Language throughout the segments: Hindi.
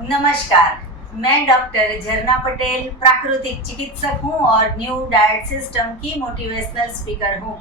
नमस्कार, मैं डॉक्टर झरना पटेल प्राकृतिक चिकित्सक हूं और न्यू डाइट सिस्टम की मोटिवेशनल स्पीकर हूं।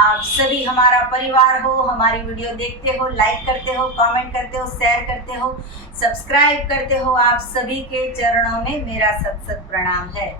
आप सभी हमारा परिवार हो, हमारी वीडियो देखते हो, लाइक करते हो, कमेंट करते हो, शेयर करते हो, सब्सक्राइब करते हो। आप सभी के चरणों में मेरा सत सत प्रणाम है।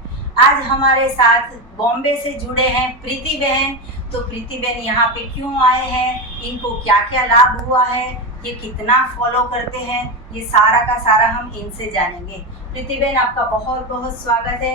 आज हमारे साथ बॉम्बे से जुड़े हैं प्रीति बहन। तो प्रीति बहन यहाँ पे क्यों आए हैं, इनको क्या क्या लाभ हुआ है, ये कितना फॉलो करते हैं, ये सारा का सारा हम इनसे जानेंगे। प्रीति बहन, आपका बहुत बहुत स्वागत है।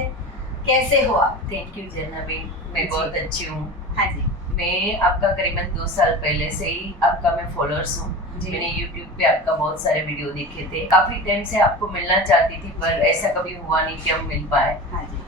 कैसे हो आप? थैंक यू जन्ना बहन, मैं बहुत अच्छी हूँ। हाँ जी। मैं आपका करीबन 2 साल पहले से ही आपका मैं फॉलोअर्स हूँ। मैंने YouTube पे आपका बहुत सारे वीडियो देखे थे। काफी टाइम से आपको मिलना चाहती थी, पर ऐसा कभी हुआ नहीं कि हम मिल पाए। हाँ जी।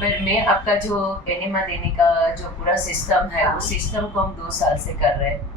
पर मैं आपका जो एनिमा देने का जो पूरा सिस्टम है, वो सिस्टम को हम 2 साल से कर रहे हैं।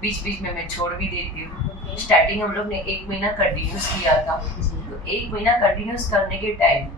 बीच बीच में मैं छोड़ भी देती हूँ। स्टार्टिंग हम लोग ने 1 महीना कंटिन्यूस किया था। तो 1 महीना कंटिन्यूस करने के टाइम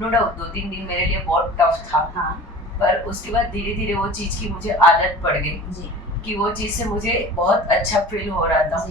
नो डाउट 2-3 दिन मेरे लिए बहुत टफ था। पर उसके बाद धीरे धीरे वो चीज़ की मुझे आदत पड़ गई कि वो चीज़ से मुझे बहुत अच्छा फील हो रहा था।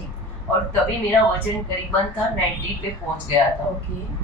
और तभी मेरा वजन करीबन था 90 पे पहुंच गया था।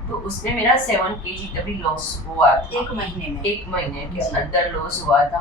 तो उसमें मेरा 7 kg तभी लॉस हुआ था। 1 महीने में? 1 महीने के अंदर लॉस हुआ था।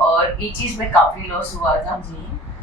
और ये चीज़ में काफ़ी लॉस हुआ था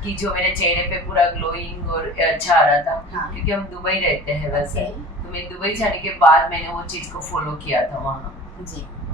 कि जो मेरे चेहरे पे पूरा ग्लोइंग और अच्छा आ रहा था। क्योंकि हम दुबई रहते हैं वैसे, तो मैं दुबई जाने के बाद मैंने वो चीज़ को फॉलो किया था वहाँ।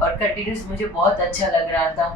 और कंटिन्यूस मुझे बहुत अच्छा लग रहा था।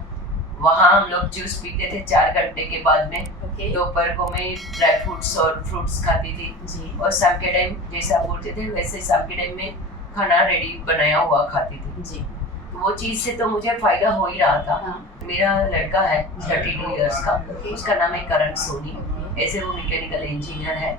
वहाँ हम लोग जूस पीते थे 4 घंटे के बाद में। दोपहर को मैं ड्राई फ्रूट्स और फ्रूट्स खाती थी। और शाम के टाइम जैसे आप बोलते थे वैसे शाम के टाइम में खाना रेडी बनाया हुआ खाती थी। वो चीज़ से तो मुझे फायदा हो ही रहा था। मेरा लड़का है 32 इयर्स का, उसका नाम है करण सोनी। ऐसे वो मैकेनिकल इंजीनियर है।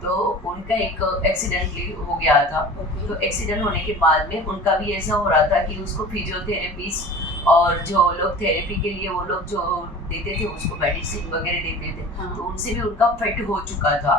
तो उनका एक एक्सीडेंटली हो गया था। तो एक्सीडेंट होने के बाद में उनका भी ऐसा हो रहा था कि उसको फिजियोथेरेपिस्ट और जो लोग थेरेपी के लिए वो लोग जो देते थे उसको मेडिसिन वगैरह देते थे। तो उनसे भी उनका फिट हो चुका था।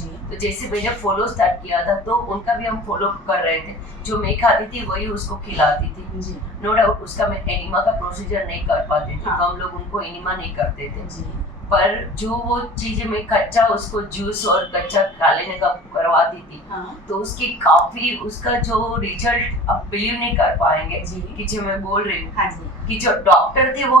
तो जैसे मैंने फॉलो स्टार्ट किया था तो उनका भी हम फॉलो कर रहे थे। जो मैं खाती थी वही उसको खिलाती थी। नो डाउट उसका मैं एनिमा का प्रोसीजर नहीं कर पाते थे। तो हम लोग उनको एनिमा नहीं करते थे। पर जो वो चीज़ें मैं कच्चा उसको जूस और कच्चा खा लेने का करवाती थी। तो उसकी काफ़ी उसका जो रिजल्ट आप बिलीव नहीं कर पाएंगे कि जो मैं बोल रही हूँ कि जो डॉक्टर थे वो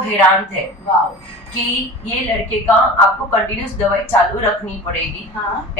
हैरान थे कि ये लड़के का आपको कंटिन्यूस दवाई चालू रखनी पड़ेगी।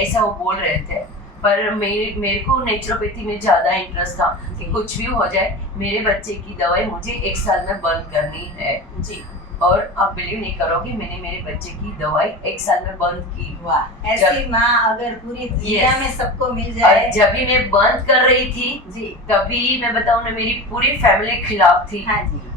ऐसा वो बोल रहे थे। पर मेरे को नेचुरोपैथी में ज़्यादा इंटरेस्ट था कि कुछ भी हो जाए मेरे बच्चे की दवाई मुझे 1 साल में बंद करनी है। और आप बिलीव नहीं करोगे, मैंने मेरे बच्चे की दवाई 1 साल में बंद की। वाह, ऐसी माँ अगर पूरी दुनिया में सबको मिल जाए। जब भी मैं बंद कर रही थी तभी मैं बताऊँ ना, मेरी पूरी फैमिली खिलाफ थी।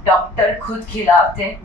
डॉक्टर खुद खिलाफ थे।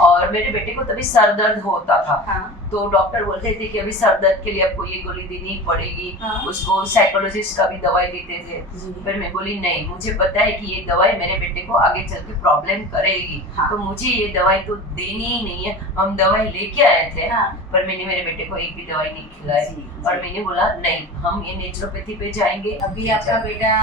और मेरे बेटे को तभी सर दर्द होता था। तो डॉक्टर बोलते थे कि अभी सर दर्द के लिए आपको ये गोली देनी पड़ेगी। उसको साइकोलॉजिस्ट का भी दवाई देते थे। फिर मैं बोली नहीं, मुझे पता है कि ये दवाई मेरे बेटे को आगे चल के प्रॉब्लम करेगी। तो मुझे ये दवाई तो देनी ही नहीं है। हम दवाई लेके आए थे पर मैंने मेरे बेटे को एक भी दवाई नहीं खिलाई। और मैंने बोला नहीं, हम ये नेचुरोपैथी पे जाएंगे। अभी आपका बेटा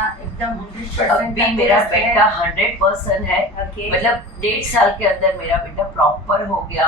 एकदम 100%? अभी मेरा बेटा 100% है। मतलब 1.5 साल के अंदर मेरा बेटा प्रॉपर हो गया।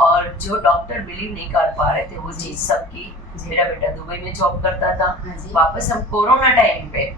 और जो डॉक्टर बिलीव नहीं कर पा रहे थे वो चीज सबकी। मेरा बेटा दुबई में जॉब करता था। वापस हम कोरोना टाइम पे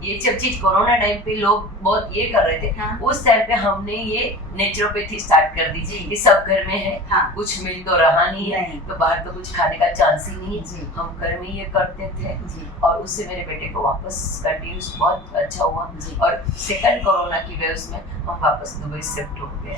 ये सब चीज कोरोना टाइम पे लोग बहुत ये कर रहे थे। उस टाइम पे हमने ये नेचुरोपैथी स्टार्ट कर दी कि सब घर में है। कुछ मिल तो रहा नहीं है, तो बाहर तो कुछ खाने का चांस ही नहीं है। हम घर में ये करते थे। और उससे मेरे बेटे को वापस कंटिन्यूस बहुत अच्छा हुआ। और सेकंड कोरोना की वेव में हम वापस दुबई शिफ्ट हो गए।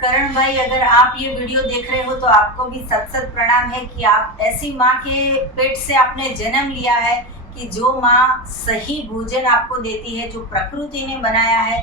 करण भाई, अगर आप ये वीडियो देख रहे हो तो आपको भी सत सत प्रणाम है कि आप ऐसी माँ के पेट से आपने जन्म लिया है कि जो माँ सही भोजन आपको देती है, जो प्रकृति ने बनाया है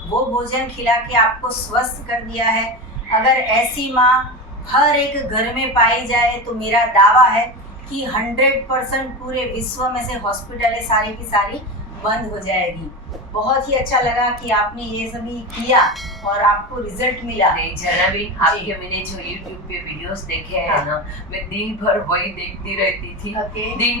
वो भोजन खिला के आपको स्वस्थ कर दिया है। अगर ऐसी माँ हर एक घर में पाई जाए तो मेरा दावा है कि 100% पूरे विश्व में से हॉस्पिटलें सारी की सारी बंद हो जाएगी। बहुत ही अच्छा लगा कि आपने ये सभी किया और आपको रिजल्ट मिला। नहीं जरा भी आपके मैंने जो YouTube पे वीडियोस देखे हैं ना, मैं दिन भर वही देखती रहती थी। दिन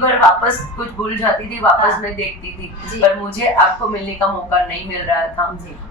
भर वापस कुछ भूल जाती थी, वापस मैं देखती थी। पर मुझे आपको मिलने का मौका नहीं मिल रहा था।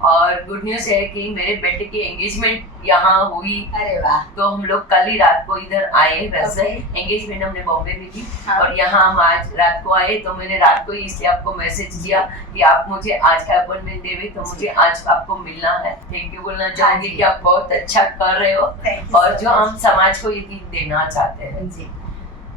और गुड न्यूज़ है कि मेरे बेटे की एंगेजमेंट यहाँ हुई। अरे वाह। तो हम लोग कल ही रात को इधर आए, वैसे Okay. एंगेजमेंट हमने बॉम्बे में की हाँ। और यहाँ हम आज रात को आए। तो मैंने रात को ही इसलिए आपको मैसेज दिया कि आप मुझे आज का अपॉइंटमेंट देवे, तो मुझे आज आपको मिलना है। थैंक यू बोलना चाहूंगी जी। कि आप बहुत अच्छा कर रहे हो Thank you और so जो much. हम समाज को ये देना चाहते हैं। जी,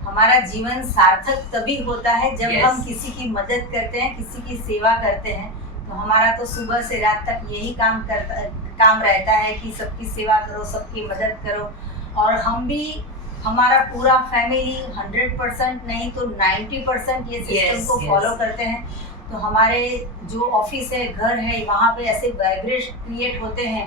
हमारा जीवन सार्थक तभी होता है जब Yes. हम किसी की मदद करते हैं, किसी की सेवा करते हैं। तो हमारा तो सुबह से रात तक यही काम रहता है कि सबकी सेवा करो, सबकी मदद करो। और हम भी, हमारा पूरा फैमिली 100% नहीं तो 90% ये सिस्टम Yes, को yes. फॉलो करते हैं। तो हमारे जो ऑफिस है, घर है, वहाँ पे ऐसे वाइब्रेशन क्रिएट होते हैं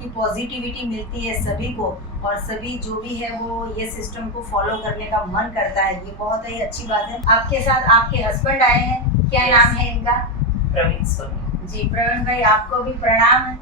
कि पॉजिटिविटी मिलती है सभी को, और सभी जो भी है वो ये सिस्टम को फॉलो करने का मन करता है। ये बहुत ही अच्छी बात है। आपके साथ आपके हस्बैंड आए हैं, क्या Yes. नाम है इनका? प्रवीण सोनी। जी प्रवीण भाई, आपको भी प्रणाम है।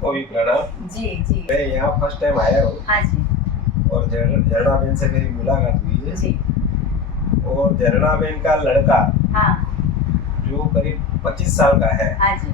को भी प्रणाम। जी जी। मैं यहाँ फर्स्ट टाइम आया हूँ हाँ जी। और झरना बहन से मेरी मुलाकात हुई है। जी। और झरना बहन का लड़का हाँ जो करीब 25 साल का है, हाँ जी।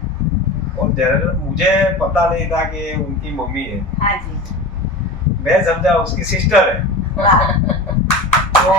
और मुझे पता नहीं था कि उनकी मम्मी है। हाँ जी। मैं समझा उसकी सिस्टर है। वाह। तो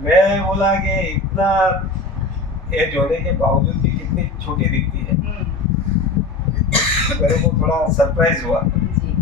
मैं बोला कि इतना एज होने के बावजूद भी कितनी छोटी दिखती है। मेरे को थोड़ा सरप्राइज हुआ। जी।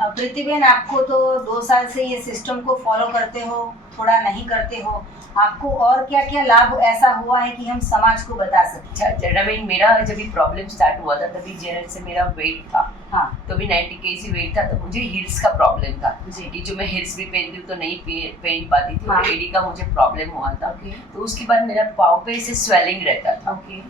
प्रीति बहन, आपको तो 2 साल से ये सिस्टम को फॉलो करते हो, थोड़ा नहीं करते हो, आपको और क्या क्या लाभ ऐसा हुआ है कि हम समाज को बता सकते? अच्छा जनरल, मेरा जब भी प्रॉब्लम स्टार्ट हुआ था तभी जनरल से मेरा वेट था, हाँ तो भी 90 kg वेट था। तो मुझे हिल्स का प्रॉब्लम था जी। कि जो मैं हिल्स भी पहनती हूँ तो नहीं पहन पाती थी, हाँ। और एडी का मुझे प्रॉब्लम हुआ था। ओके तो उसके बाद मेरा पाँव पे ऐसे स्वेलिंग रहता था। ओके।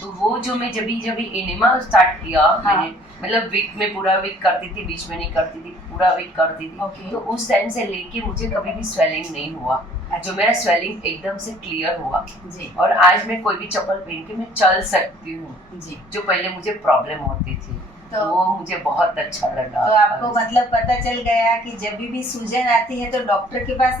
तो वो जो मैं जब भी एनिमा स्टार्ट किया, हाँ। मैंने मतलब वीक में पूरा वीक करती थी, बीच में नहीं करती थी, पूरा वीक करती थी। ओके। तो उस टाइम से लेके मुझे कभी भी स्वेलिंग नहीं हुआ, जो मेरा स्वेलिंग एकदम से क्लियर हुआ। जी और आज मैं कोई भी चप्पल पहन के मैं चल सकती हूँ, जी। जो पहले मुझे प्रॉब्लम होती थी। तो वो मुझे बहुत अच्छा लगा। तो आपको मतलब पता चल गया कि जब भी सूजन आती है तो डॉक्टर के पास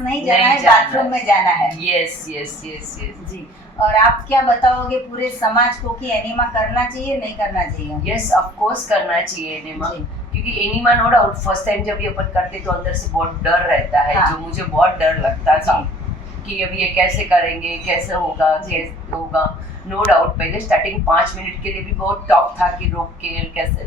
नहीं जाना नहीं है, जाना बाथरूम है। में जाना है। यस यस यस यस जी। और आप क्या बताओगे पूरे समाज को कि एनीमा करना चाहिए नहीं करना चाहिए? यस, ऑफ कोर्स करना चाहिए एनिमा, जी। क्योंकि enema no doubt first time जब ये अपन करते तो अंदर से बहुत डर रहता है। हाँ। जो मुझे बहुत डर लगता था जी। कि अभी ये कैसे करेंगे, कैसे होगा, कैसे होगा। नो डाउट पहले स्टार्टिंग 5 मिनट के लिए भी बहुत टफ था कि रोक के कैसे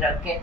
रखे।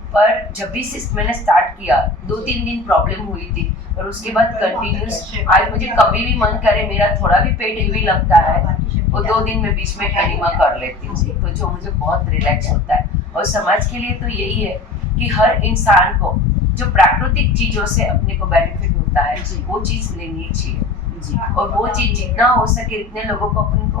पर जब भी मैंने स्टार्ट किया 2-3 दिन प्रॉब्लम हुई थी, और उसके बाद कंटिन्यूस आज मुझे कभी भी मन करे, मेरा थोड़ा भी पेट हेवी लगता है, वो 2 दिन में बीच में एनिमा कर लेती हूँ, तो जो मुझे बहुत रिलैक्स होता है। और समाज के लिए तो यही है कि हर इंसान को जो प्राकृतिक चीजों से अपने को बेनिफिट होता है वो चीज लेनी चाहिए जी। और वो चीज जितना हो सके इतने लोगों को अपन को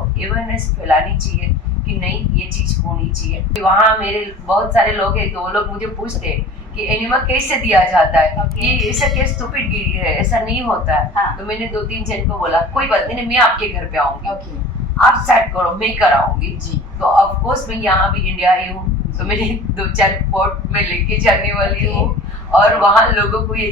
अवेयरनेस फैलानी चाहिए कि नहीं ये चीज होनी चाहिए। वहाँ मेरे बहुत सारे लोग हैं तो वो लोग मुझे पूछते हैं कि एनिमा कैसे दिया जाता है, ये ऐसा क्या स्टूपिड गिरी है, ऐसा नहीं होता है। हाँ। तो मैंने 2-3 जन को बोला कोई बात नहीं, मैं आपके घर पे आऊंगी, ओके आप सेट करो, मैं कराऊंगी। जी। तो ऑफ कोर्स मैं यहाँ भी इंडिया आई हूँ, तो मैंने 2-4 पोर्ट में लेके जाने वाली हूँ और वहाँ लोगों को ये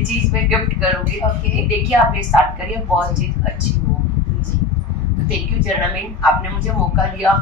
चीज मैं गिफ्ट करूंगी कि देखिए आप ये स्टार्ट करिए, बहुत चीज अच्छी हो। जी। तो थैंक यू जर्नलिन, आपने मुझे मौका दिया,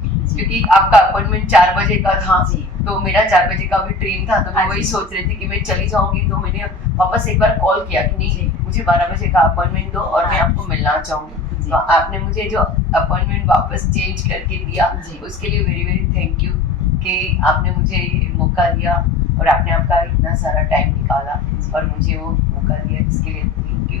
क्योंकि आपका अपॉइंटमेंट 4 बजे का था जी। तो मेरा 4 बजे का भी ट्रेन था, तो मैं हाँ वही जी। सोच रही थी कि मैं चली जाऊंगी। तो मैंने वापस एक बार कॉल किया कि नहीं जी। मुझे 12 बजे का अपॉइंटमेंट दो और मैं हाँ। आपको मिलना चाहूंगी। जी। तो आपने मुझे जो अपॉइंटमेंट वापस चेंज करके दिया जी। उसके लिए वेरी वेरी थैंक यू कि आपने मुझे ये मौका दिया और आपने आपका इतना सारा टाइम निकाला और मुझे वो मौका दिया, इसके लिए थैंक यू।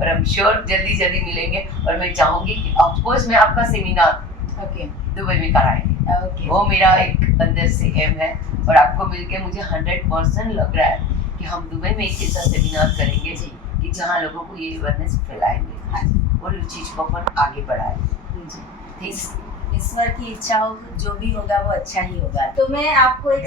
और हम श्योर जल्दी जल्दी मिलेंगे और मैं चाहूंगी कि ऑफकोर्स मैं आपका सेमिनार ओके दुबई में कराएंगे, ओके। वो मेरा एक अंदर से एम है। और आपको मिलके मुझे 100% लग रहा है कि हम दुबई में एक ऐसा सेमिनार करेंगे जी। कि जहाँ लोगों को ये अवेयरनेस फैलाएंगे हाँ जी। और उस चीज़ को अपन आगे बढ़ाएंगे। जी। ठीक। ईश्वर की इच्छा हो, जो भी होगा वो अच्छा ही होगा। तो मैं आपको एक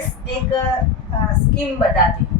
स्कीम बताती हूँ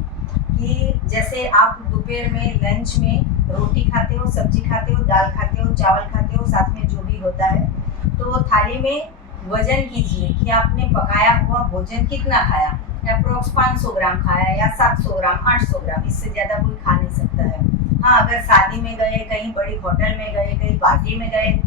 कि जैसे आप दोपहर में लंच में रोटी खाते हो, सब्जी खाते हो, दाल खाते हो, चावल खाते हो, साथ में जो भी होता है, तो वो थाली में वजन कीजिए कि आपने पकाया हुआ भोजन कितना खाया। अप्रोक्स 500 ग्राम खाया या 700 ग्राम, 800 ग्राम, इससे ज़्यादा कोई खा नहीं सकता है। हाँ, अगर शादी में गए, कहीं बड़ी होटल में गए, कहीं पार्टी में गए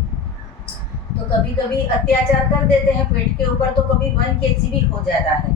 तो कभी कभी अत्याचार कर देते हैं पेट के ऊपर, तो कभी 1 kg भी हो जाता है।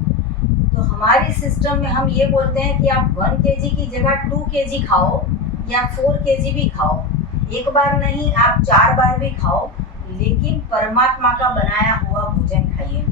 तो हमारे सिस्टम में हम ये बोलते हैं कि आप 1 kg की जगह 2 kg खाओ या 4 kg भी खाओ, एक बार नहीं आप 4 बार भी खाओ, लेकिन परमात्मा का बनाया हुआ भोजन खाइए।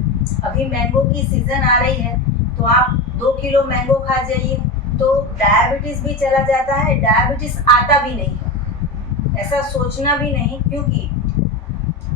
अभी मैंगो की सीजन आ रही है तो आप 2 किलो मैंगो खा जाइए तो डायबिटीज भी चला जाता है, डायबिटीज आता भी नहीं है, ऐसा सोचना भी नहीं। क्योंकि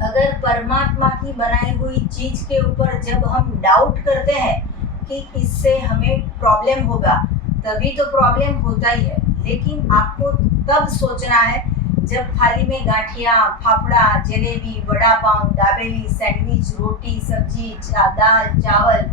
अगर परमात्मा की बनाई हुई चीज के ऊपर जब हम डाउट करते हैं कि इससे हमें प्रॉब्लम होगा, तभी तो प्रॉब्लम होता ही है। लेकिन आपको तब सोचना है जब थाली में गाठिया, फाफड़ा, जलेबी, वड़ा पाव, दाबेली, सैंडविच, रोटी, सब्जी, दाल, चावल,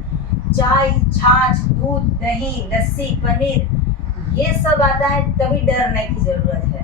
चाय, छाछ, दूध, दही, लस्सी, पनीर, ये सब आता है, तभी डरने की जरूरत है,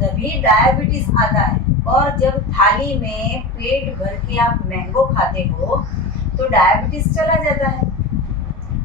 तभी डायबिटीज आता है। और जब थाली में पेट भर के आप मैंगो खाते हो तो डायबिटीज चला जाता है।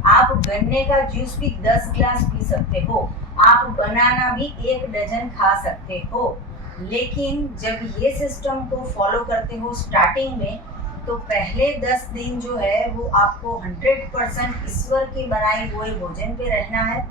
आप गन्ने का जूस भी 10 ग्लास पी सकते हो, आप बनाना भी 1 डजन खा सकते हो। लेकिन जब ये सिस्टम को फॉलो करते हो स्टार्टिंग में, तो पहले 10 दिन जो है वो आपको 100% ईश्वर की बनाई हुए भोजन पे रहना है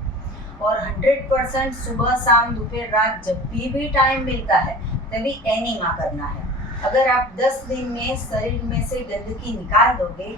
और 100% सुबह शाम दोपहर रात जब भी टाइम मिलता है तभी एनिमा करना है। अगर आप 10 दिन में शरीर में से गंदगी निकाल दोगे,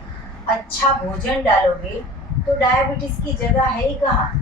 अच्छा भोजन डालोगे, तो डायबिटीज की जगह है ही कहाँ।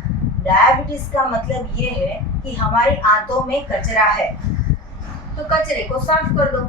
डायबिटीज का मतलब ये है कि हमारी आंतों में कचरा है, तो कचरे को साफ कर दो,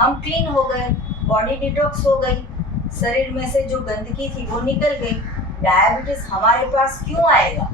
हम क्लीन हो गए, बॉडी डिटॉक्स हो गई, शरीर में से जो गंदगी थी वो निकल गई। डायबिटीज हमारे पास क्यों आएगा,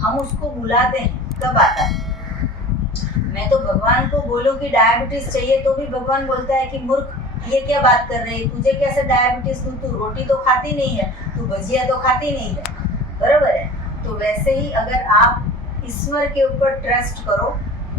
हम उसको बुलाते हैं तब आता है। मैं तो भगवान को बोलूं कि डायबिटीज चाहिए तो भी भगवान बोलता है कि मूर्ख, ये क्या बात कर रही है, तुझे कैसे डायबिटीज, तू रोटी तो खाती नहीं है, तू भजिया तो खाती नहीं है, बराबर है। तो वैसे ही अगर आप ईश्वर के ऊपर ट्रस्ट करो,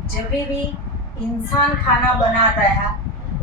जब भी इंसान खाना बनाता है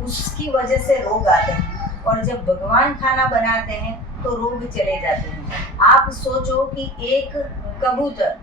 उसकी वजह से रोग आते हैं, और जब भगवान खाना बनाते हैं तो रोग चले जाते हैं। आप सोचो कि एक कबूतर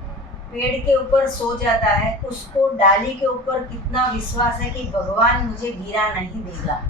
पेड़ के ऊपर सो जाता है, उसको डाली के ऊपर कितना विश्वास है कि भगवान मुझे गिरा नहीं देगा,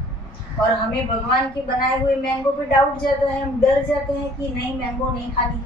और हमें भगवान के बनाए हुए मैंगो पे डाउट जाता है, हम डर जाते हैं कि नहीं मैंगो नहीं खानी।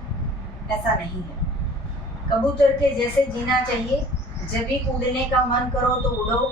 ऐसा नहीं है, कबूतर के जैसे जीना चाहिए। जब भी कूदने का मन करो तो उड़ो,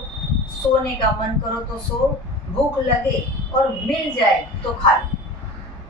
सोने का मन करो तो सो, भूख लगे और मिल जाए तो खा लो।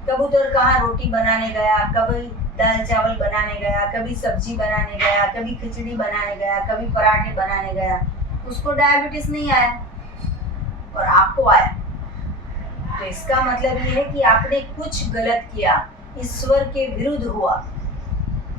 कबूतर कहाँ रोटी बनाने गया, कभी दाल चावल बनाने गया, कभी सब्जी बनाने गया, कभी खिचड़ी बनाने गया, कभी पराठे बनाने गया, उसको डायबिटीज नहीं आया और आपको आया। तो इसका मतलब ये है कि आपने कुछ गलत किया, ईश्वर के विरुद्ध हुआ।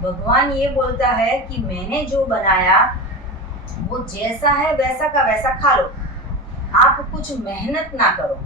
भगवान ये बोलता है कि मैंने जो बनाया वो जैसा है वैसा का वैसा खा लो, आप कुछ मेहनत ना करो।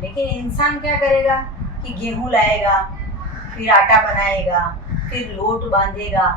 लेकिन इंसान क्या करेगा कि गेहूं लाएगा, फिर आटा बनाएगा, फिर लोट बांधेगा,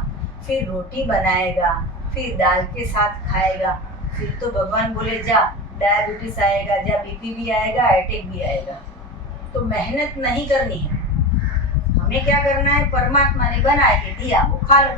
फिर रोटी बनाएगा, फिर दाल के साथ खाएगा। फिर तो भगवान बोले जा डायबिटीज आएगा, जा बीपी भी आएगा, अटैक भी आएगा। तो मेहनत नहीं करनी है, हमें क्या करना है, परमात्मा ने बना के दिया वो खा लो,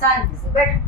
शांति से बैठो।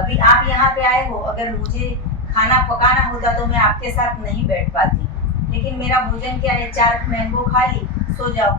अभी आप यहाँ पे आए हो, अगर मुझे खाना पकाना होता तो मैं आपके साथ नहीं बैठ पाती, लेकिन मेरा भोजन क्या है, 4 मैंगो खा ली, सो जाओ।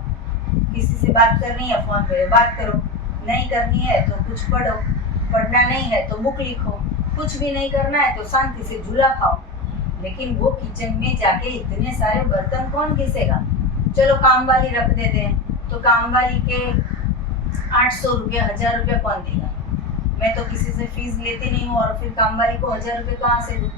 किसी से बात करनी है फोन पे बात करो, नहीं करनी है तो कुछ पढ़ो, पढ़ना नहीं है तो बुक लिखो, कुछ भी नहीं करना है तो शांति से झूला खाओ। लेकिन वो किचन में जाके इतने सारे बर्तन कौन घिसेगा। चलो काम वाली रख देते हैं, तो काम वाली के 800 रुपये 1000 रुपये कौन देगा। मैं तो किसी से फीस लेती नहीं हूँ, और फिर काम वाली को 1000 रुपये कहाँ से दूँ।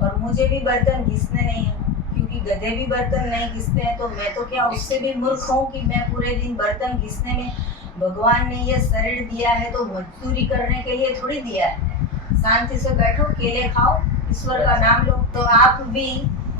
और मुझे भी बर्तन घिसने नहीं है, क्योंकि गधे भी बर्तन नहीं घिसते हैं, तो मैं तो क्या उससे भी मूर्ख हूँ कि मैं पूरे दिन बर्तन घिसने में। भगवान ने ये शरीर दिया है तो मजदूरी करने के लिए थोड़ी दिया है। शांति से बैठो, केले खाओ, ईश्वर का नाम लो। तो आप भी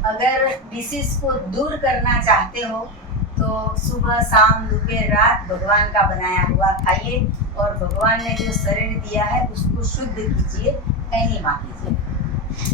अगर डिसीज को दूर करना चाहते हो तो सुबह शाम दोपहर रात भगवान का बनाया हुआ खाइए, और भगवान ने जो शरीर दिया है उसको शुद्ध कीजिए, एनिमा कीजिए,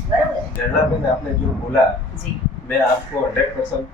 बराबर। झरना बहन आपने जो बोला जी, मैं आपको 100%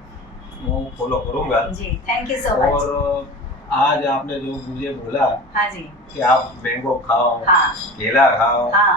वो फॉलो करूंगा जी, थैंक यू सो मच। और आज आपने जो मुझे बोला हाँ जी, कि आप मैंगो खाओ, हाँ, केला खाओ, हाँ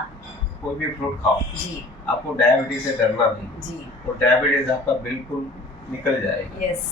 कोई भी फ्रूट खाओ, जी, आपको डायबिटीज से डरना नहीं, जी, और डायबिटीज आपका बिल्कुल निकल जाएगी। यस,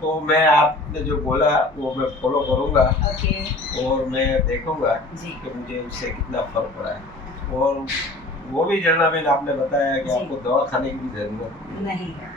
तो मैं आपने जो बोला वो मैं फॉलो करूँगा ओके और मैं देखूँगा जी कि मुझे उससे कितना फर्क पड़ा है। और वो भी जानना मैंने आपने बताया कि जी। आपको दवा खाने की भी ज़रूरत नहीं नहीं है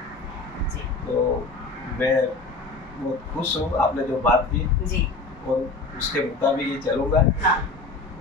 जी तो मैं बहुत खुश हूँ आपने जो बात की जी और उसके मुताबिक ही चलूँगा हाँ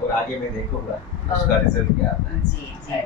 और आगे मैं देखूँगा उसका रिजल्ट क्या आता है। जी जी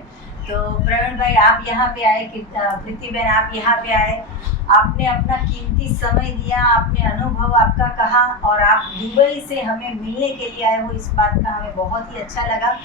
तो प्रवीण भाई आप यहाँ पे आए प्रीति बहन आप यहाँ पे आए आपने अपना कीमती समय दिया आपने अनुभव आपका कहा और आप दुबई से हमें मिलने के लिए आए हो इस बात का हमें बहुत ही अच्छा लगा।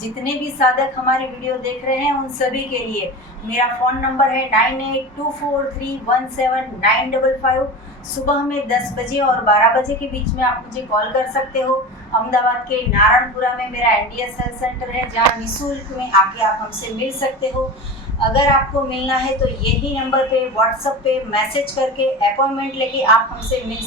जितने भी साधक हमारे वीडियो देख रहे हैं उन सभी के लिए मेरा फ़ोन नंबर है 9824317955। सुबह में 10 बजे और 12 बजे के बीच में आप मुझे कॉल कर सकते हो। अहमदाबाद के नारायणपुरा में मेरा NDS हेल्थ सेंटर है जहाँ निःशुल्क में आके आप हमसे मिल सकते हो। अगर आपको मिलना है तो यही नंबर पे व्हाट्सएप पे मैसेज करके अपॉइंटमेंट लेके आप हमसे मिल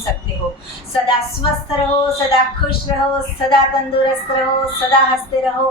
सकते हो। सदा स्वस्थ रहो, सदा खुश रहो, सदा तंदुरुस्त रहो, सदा हंसते रहो,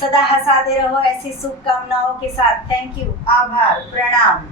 सदा हंसाते रहो, ऐसी शुभकामनाओं के साथ थैंक यू, आभार, प्रणाम।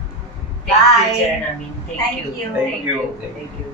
Thank you, Bye. Charan Amin. Thank Thank you. you. Thank you. Thank you.